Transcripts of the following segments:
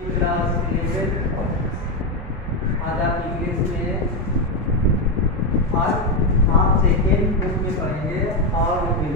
क्लास 11 आज आप इंग्लिश में आज आप सेकेंड बुक में पढ़ेंगे और में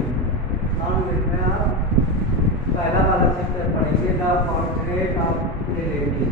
आप पहला वाला चैप्टर पढ़ेंगे द पोर्ट्रेट ऑफ ए लेडी।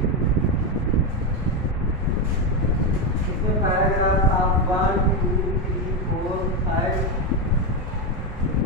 इसमें पैराग्राफ आप 1 2 3 4 5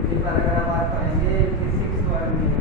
ये पैराग्राफ आप पढ़ेंगे 6 वर्ड में।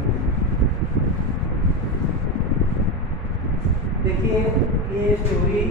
देखिए ये स्टोरी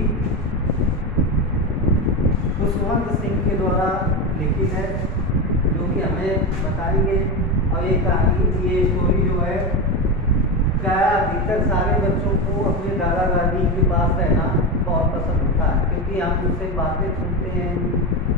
खुशवंत सिंह के द्वारा लिखी है जो कि हमें बताएंगे। और ये कहानी ये स्टोरी जो है क्या अधिकतर सारे बच्चों को अपने दादा दादी के पास रहना बहुत पसंद होता है, क्योंकि हम उनसे बातें सुनते हैं,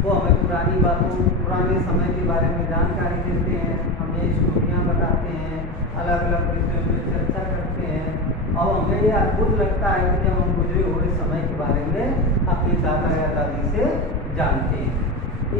वो हमें पुरानी बातों पुराने समय के बारे में जानकारी देते हैं, हमें स्टोरियाँ बताते हैं, अलग अलग विषयों में चर्चा करते हैं। और हमें ये अद्भुत लगता है कि जब हम गुजरे हुए समय के बारे में अपने दादा या दादी से जानते हैं।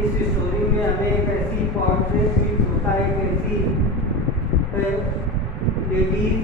इस स्टोरी में हमें एक ऐसी पोर्ट्रेट फील होता है, एक ऐसी लेडीज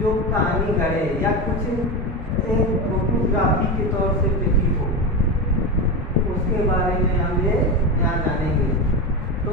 जो कहानी गढ़े या कुछ एक फोटोग्राफी के तौर से लिखी हो, उसके बारे में हम ये यहाँ जानेंगे। तो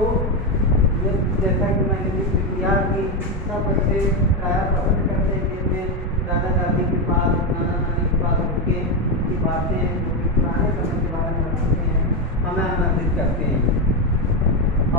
जैसा कि मैंने जिक्र किया कि सब बच्चे प्राय पसंद करते हैं कि अपने दादा दादी के पास नाना नानी के पास उनके की बातें जो कि पुराने समय के बारे में बताते हैं हमें आनंदित करते हैं।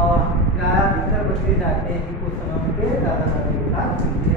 और प्राय अधिकतर बच्चे चाहते हैं कि कुछ समय उनके दादा दादी के साथ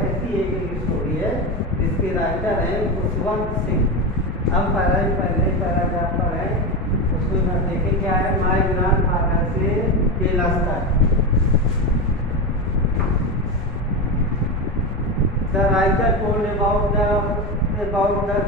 ऐसी एक स्टोरी है जिसके राइटर हैं खुशवंत सिंह। हम पहले पैराग्राफ पर है, उसमें मैं देखें क्या है। माय ग्रैंडफादर से कैलाश तक। The writer told about the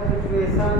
situation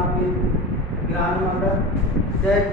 of his grandmother. That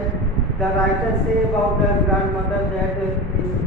the writer say about the grandmother that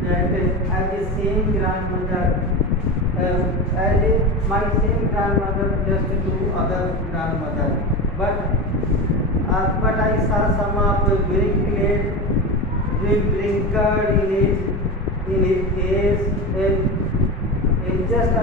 as the same grandmother as my same grandmother just to other grandmother, but I saw some of wrinkled in his face, and just I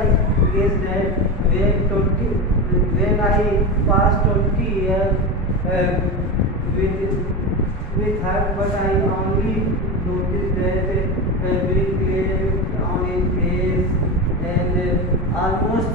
guessed that when I passed 20 years with her, but I only noticed that wrinkles on his face and almost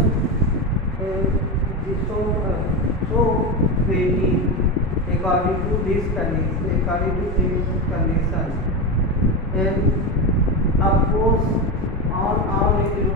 so pretty according to this condition. And of course, on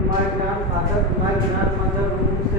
my grandmother rooms,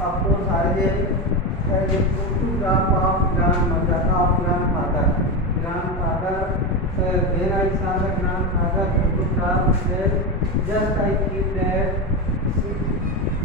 of course, I had a photograph of grandfather. When I saw the grandfather photograph there, just I feel that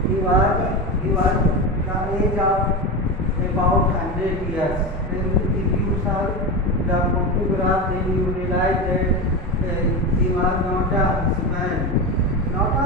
he was the age of about 100 years. And if you saw the photograph, then you realize that he was not a man, not a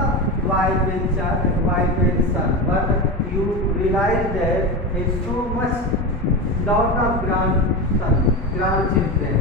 wife and son, but you realize that there is so much lot of grandchildren.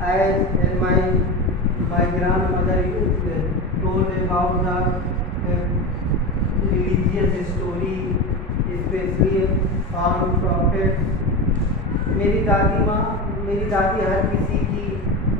And my grandmother told about the religious story, especially on prophets. मेरी दादी हर किसी की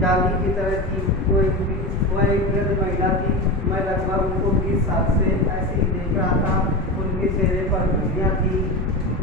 दादी की तरह थी। वो एक वृद्ध महिला थी। मैं लगभग उनको 20 साल से ऐसे ही देख रहा था। उनके चेहरे पर खुशियाँ थी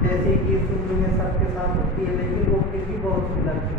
जैसे कि इस उम्र में सबके साथ होती है, लेकिन वो फिर भी बहुत सुंदर थी।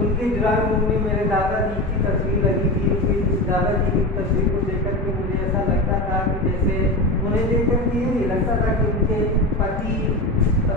उनके ड्राइंग रूम में मेरे दादाजी की तस्वीर लगी थी। उनकी दादाजी की तस्वीर को देख कर के मुझे ऐसा लगता था कि जैसे उन्हें देख कर के ये नहीं लगता था कि उनके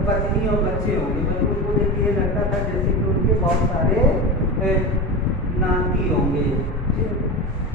पत्नी और बच्चे होंगे, बल्कि उनको देख के ये लगता था जैसे कि उनके बहुत सारे नाती होंगे,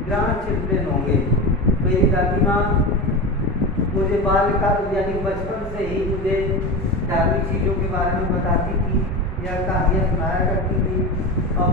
ग्रैंड चिल्ड्रेन होंगे। मेरी दादी माँ मुझे बालकाल यानी बचपन से ही मुझे धार्मिक चीज़ों के बारे में बताती थी या कहानियाँ सुनाया करती थी। और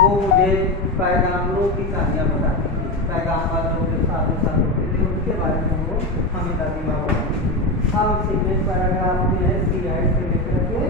वो मुझे पैगाम्बरों की कहानियाँ बताती थी। पैगाम्बर लोग जो साधु संत होते थे उनके बारे में वो हमें दादी माँ बताती थी। हम सीक्वेंस पैराग्राफ में है सी हेड से लेकर के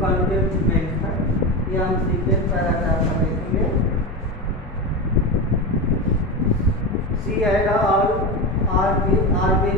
कॉन्टेंट तक, ये हम सीक्वेंस पैराग्राफ में देखेंगे। she had always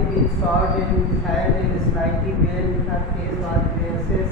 been short and had a slightly well. Her face was gracious,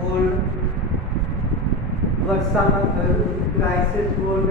old, but some crisis would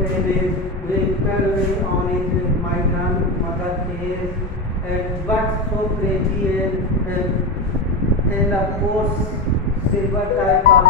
wrinkled on his my grandmother's face, but so pretty and of course silver type of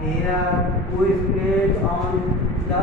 hair who is played on the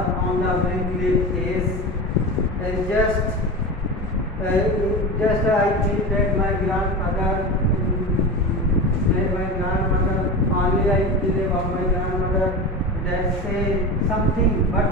wrinkled face, and just I think that my grandmother only I feel about my grandmother that say something, but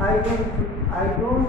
I don't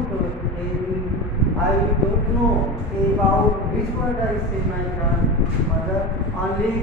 know about which word I say my grandmother. Only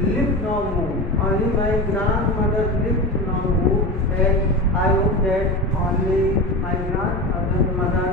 lip no move. Only my grandmother lip no move. And I hope that only my grandmother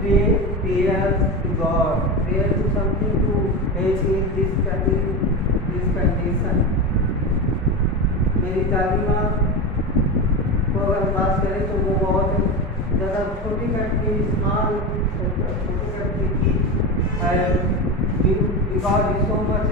prayer to God, prayer to something to help in this condition. मेरी दादी माँ को अगर बात करें तो वो बहुत ज़्यादा छोटी कट की स्मॉल छोटी कट की because so much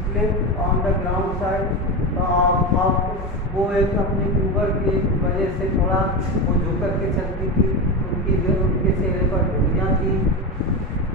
split on the ground side वो एक अपनी ऊपर की वजह से थोड़ा वो झुक कर के चलती थी, उनके चेहरे पर धुरियाँ थी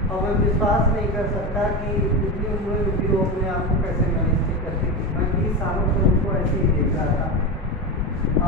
और मैं विश्वास नहीं कर सकता कि इतनी उम्र में भी वो अपने आप को कैसे मैनेज करती थी। मैं 20 सालों से उनको ऐसे ही देख रहा था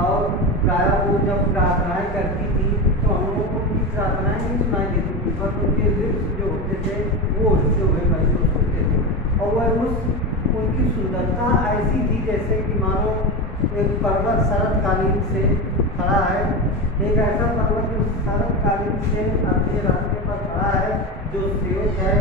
और प्रायः वो जब प्रार्थनाएँ करती थी तो हम लोगों को उनकी प्रार्थनाएँ नहीं सुनाई देती थी, बस उनके लिप्स जो होते थे वो उठते हुए महसूस होते थे और वह उनकी सुंदरता ऐसी थी जैसे कि मानो एक पर्वत शरद कालीन से खड़ा है, एक ऐसा पर्वत जो शरद कालीन से अपने रास्ते पर खड़ा है, जो श्वेत है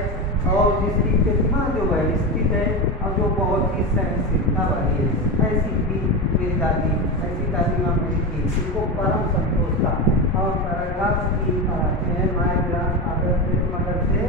और जिसकी प्रतिमा जो है स्थित है और जो बहुत ही सहनशीलता वाली है। ऐसी थी मेरी दादी, ऐसी दादी माँ मेरी थी, जिनको परम संतोष था। और पैराग्राफ 3 पढ़ाते हैं माय ग्रैंडमदर से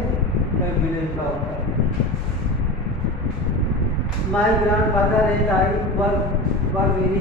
village doctor. My grandfather and I were very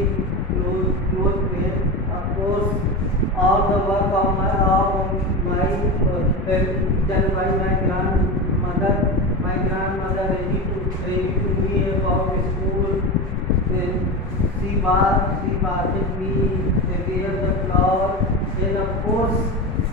close friends. Of course, all the work of my done by my grandmother. My grandmother ready to me about school. She bathed me, wear the clothes, and of course,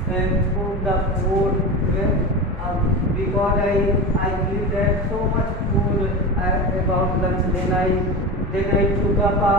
cook the food. Because I give that so much food about lunch. Then I took up a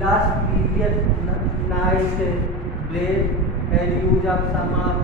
last period nice bread and use up some of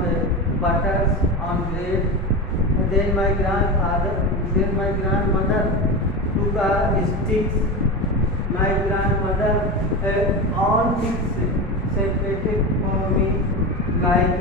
butters on bread. And then my grandmother took a sticks. My grandmother all things separated for me like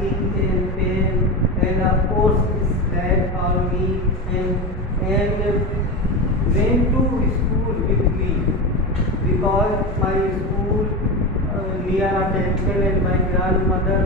ink and pen, and of course spread on me and went to school with me because my school near a temple and my grandmother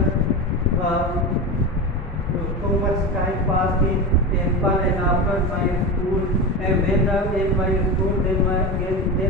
so much time passed in temple and after my school, and when I in my school then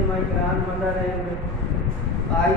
my grandmother and I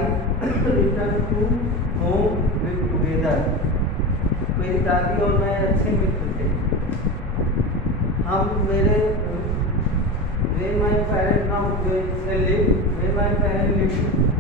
returned to home with together. मेरी दादी और मैं अच्छे मित्र थे। हम मेरे when my parents now when my parents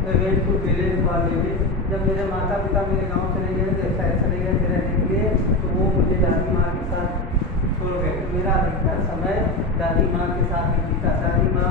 went to village for living, जब मेरे माता पिता मेरे गांव चले गए थे, शहर चले गए थे रहने के लिए, तो वो मुझे दादी माँ के साथ छोड़ गए। मेरा अधिकतर समय दादी माँ के साथ ही बीता। दादी माँ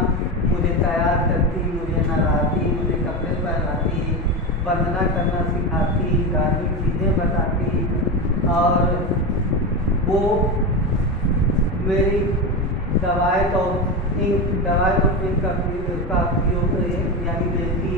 मुझे तैयार करती, मुझे नहलाती, मुझे कपड़े पहनाती, वंदना करना सिखाती, धार्मिक चीज़ें बताती और वो मेरी दवाई तो पिन का उपयोग यानी देती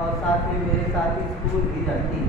और साथ में मेरे साथ स्कूल भी जाती।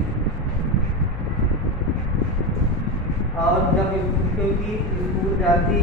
और जब क्योंकि स्कूल जाती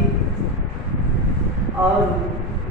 और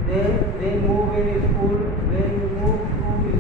they move in school, when you move to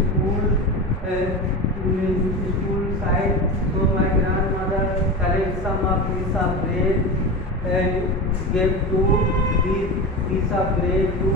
school side, so my grandmother collect some of piece of bread and gave to this piece of bread to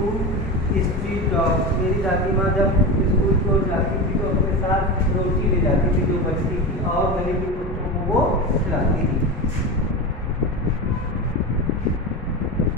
street dogs. मेरी दादी माँ जब स्कूल को जाती थी तो अपने साथ रोटी ले जाती थी, जो जाती थी।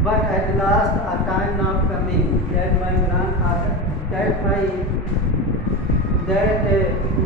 But at last a time now coming that my grandfather,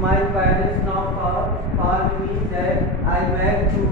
my parents now call me that I back to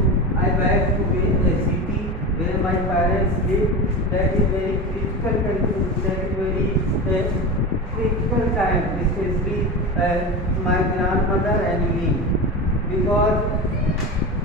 a city where my parents live. That is very critical time, especially my grandmother and me, because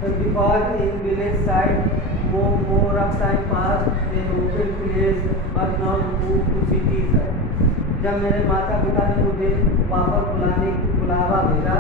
in village side more of time passed in open place, but now moved to cities. जब मेरे माता पिता ने मुझे वापस बुलावा भेजा,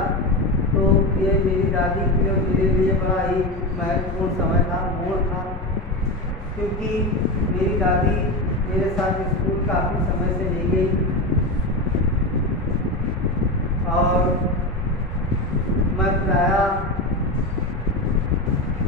तो ये मेरी दादी के और मेरे लिए बड़ा ही महत्वपूर्ण समय था, मोड़ था, क्योंकि मेरी दादी मेरे साथ स्कूल काफ़ी समय से नहीं गई, और मैं प्रायः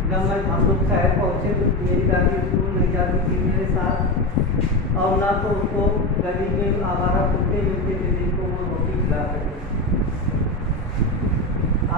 जब हम लोग शहर पहुँचे तो मेरी दादी स्कूल नहीं जाती थी मेरे साथ, और ना तो उसको गली में आवारा कुत्ते मिलते थे जिनको वो रोटी खिला सके।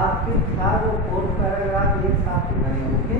आपके चार वो 4 पैराग्राफ एक साथ हो गए, ओके,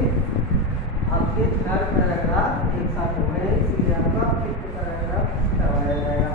आपके 4 पैराग्राफ एक साथ हो गए, इसलिए आपका 5th पैराग्राफ करवाया जाएगा।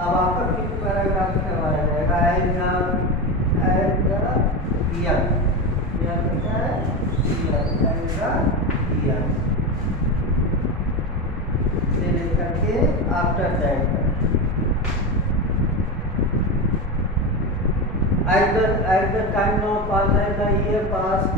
अब आपका 5th पैराग्राफ करवाया जाएगा। से लेकर के after that at the time now passed and the year passed,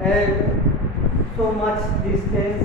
and so much distance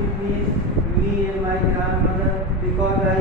between me and my grandmother, because I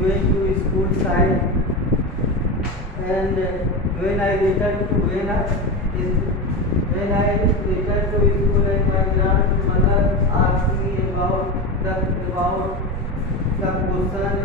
went to school side, and when I returned to school and my grandmother asked me about the question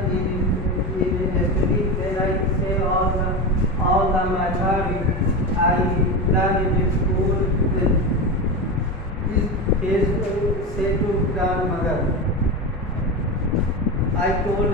in history, then I say all the method I learned in school is said to grandmother. I told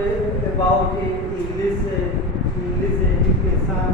about English education,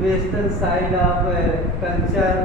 western side of culture,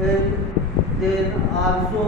and then also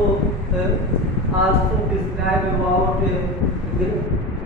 describe about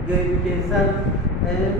gravitation and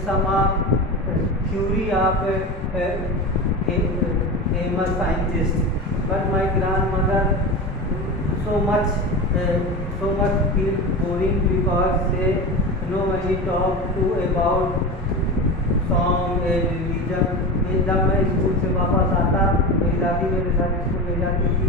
some theory of famous scientist. But my grandmother so much feel boring, because they nobody talk to about song and religion. जब मैं स्कूल से वापस आता, मेरी दादी मेरे साथ स्कूल ले जाती थी,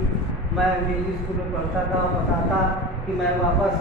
मैं अंग्रेजी स्कूल में पढ़ता था, और बताता कि मैं वापस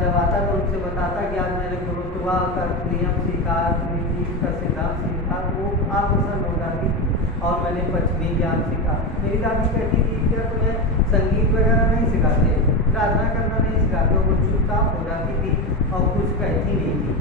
जब आता तो उनसे बताता कि आज मैंने गुरुत्वा का नियम सीखा, जीव का सिद्धांत सीखा, वो आप पसंद हो जाती थी, और मैंने पश्चिमी ज्ञान सीखा। मेरी दादी कहती थी क्या तुम्हें संगीत वगैरह नहीं सिखाते, प्रार्थना करना नहीं सिखाते, वो चुपचाप हो जाती थी और कुछ कहती नहीं थी।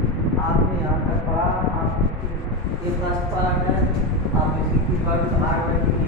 आपने यहाँ तक पढ़ा, आप ये फर्स्ट पार्ट है, आप इसी की वर्ड 8 बैठेंगे।